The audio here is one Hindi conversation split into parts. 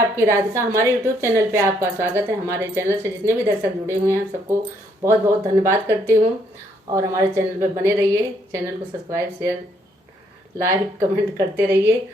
आपकी राधिका, हमारे YouTube चैनल पे आपका स्वागत है। हमारे चैनल से जितने भी दर्शक जुड़े हुए हैं सबको बहुत बहुत धन्यवाद करती हूँ और हमारे चैनल पे बने रहिए। चैनल को सब्सक्राइब, शेयर, लाइक, कमेंट करते रहिए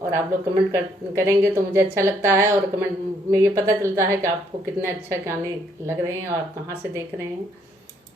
और आप लोग कमेंट करेंगे तो मुझे अच्छा लगता है और कमेंट में ये पता चलता है कि आपको कितने अच्छा गाने लग रहे हैं और कहाँ से देख रहे हैं।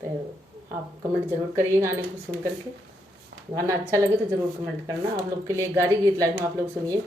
तो आप कमेंट जरूर करिए गाने को सुन करके। गाना अच्छा लगे तो ज़रूर कमेंट करना। आप लोग के लिए गारी गीत लाई हूँ, आप लोग सुनिए।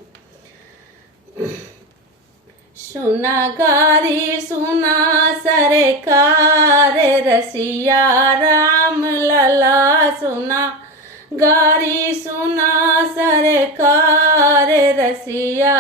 सुना गारी सुना सरकार रसिया राम लला, सुना गारी सुना सरकार रसिया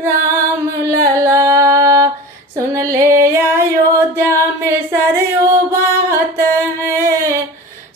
राम लला। सुन ले अयोध्या में सरयू बहत है,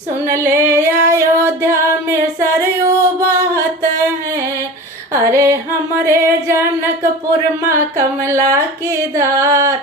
सुन ले अयोध्या में सरयू बहत है। अरे हमरे जनकपुर माँ कमला की धार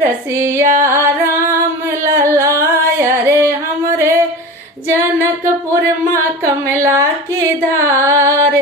रसिया राम लला। अरे हमरे जनकपुर माँ कमला की धार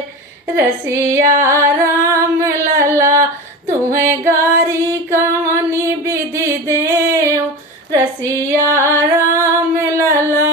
रसिया राम लला। तुम्हें गारी कहानी विधि देव रसिया राम लला।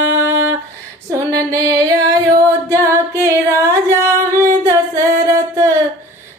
सुनने अयोध्या के राजा हैं दशरथ,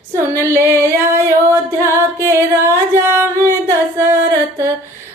सुन ले अयोध्या के राजा हैं दशरथ।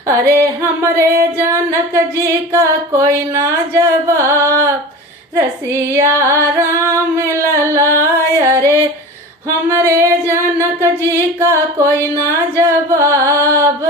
अरे हमरे जनक जी का कोई ना जवाब रसिया राम लला। अरे हमरे जनक जी का कोई ना जवाब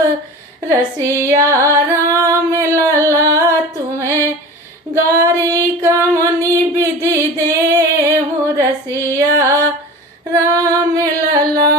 रसिया राम लला। तुम्हें गारी कहानी विधि देहु रसिया राम लला।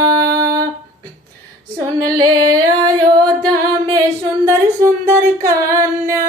सुन ले अयोध्या में सुंदर सुंदर कन्या,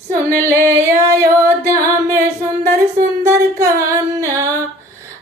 सुन ले अयोध्या में सुंदर सुंदर कन्या।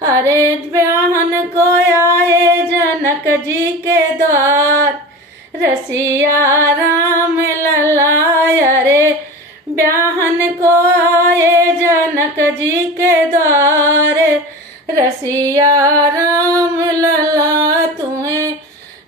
अरे ब्याहन को आए जनक जी के द्वार रसिया राम लला। अरे ब्याहन को आए जनक जी के द्वार रसिया राम लला। तुम्हें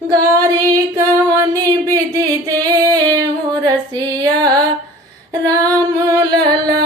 गारी कहानी विधि देहु रसिया राम लला।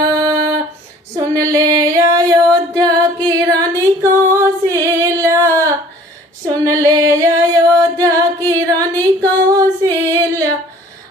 सुन ले अयोध्या की रानी कौशल्या, सुन ले अयोध्या की रानी कौशल्या।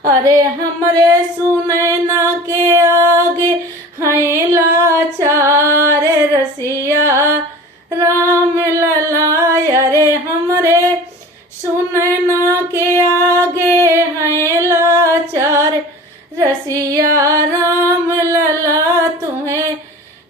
अरे हमरे सुनैना के आगे हैं लाचार रसिया राम लला। अरे हमरे सुनैना के आगे हैं लाचार रसिया राम लला। तुम्हें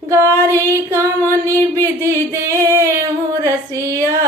गारी कहानी विधि देहु रसिया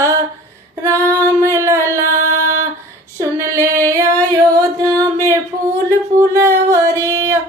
राम लला। सुन ले अयोध्या में फूल फुलवरिया,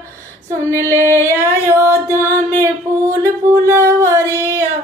सुन ले अयोध्या में फूल फुलवरिया।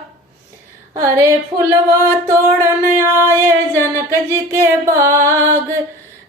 अरे फुलवा तोड़न आए जनक जी के बाग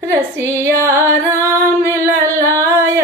रसिया राम लला।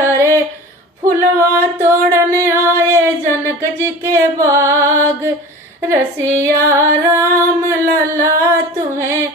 अरे फुलवा तोड़न आए जनक जी के बाग रसिया राम लला। तुम्हें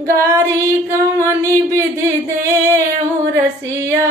गारी कहानी विधि देहु रसिया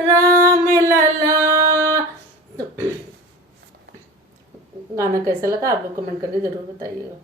राम लला। गाना कैसा लगा आप लोग कमेंट करके जरूर बताइएगा।